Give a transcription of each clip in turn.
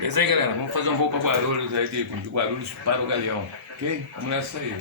É isso aí, galera. Vamos fazer um voo para Guarulhos aí, de Guarulhos para o Galeão. Ok? Vamos nessa aí.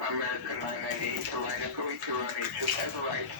American 998 for line up going to runway 25 right.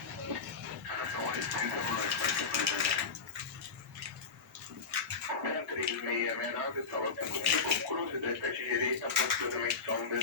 Entre 669, solo contigo, cruze 27 direita, aproximadamente só 1,7.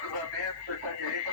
Cruzamento, 27 direita.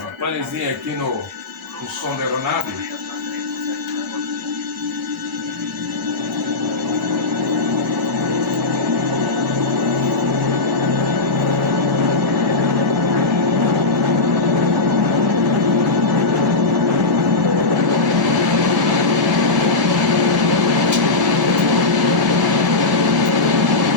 Uma panezinha aqui no som da aeronave.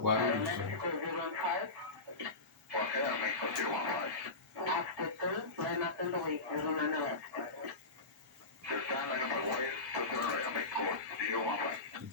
Guarulhos.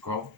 Qual?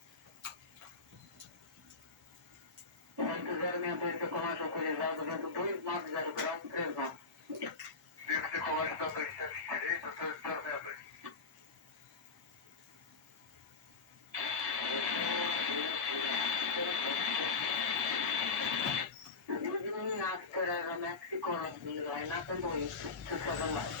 Mexico, line up and wait to 7 miles.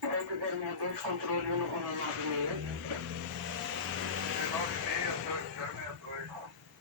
Pode ver meu descontrole no 96. 96,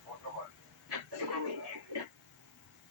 bom trabalho. Igualmente.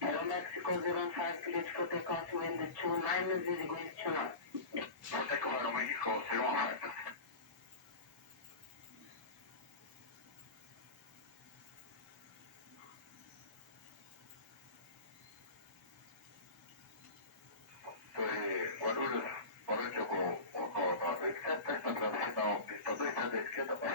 Aeromexico 05, cleared for takeoff wind 29 degrees to north. Take over Mexico 05.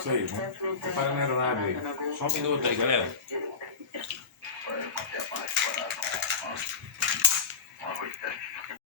Isso aí, vamos preparar na aeronave aí. Só um minuto aí, galera.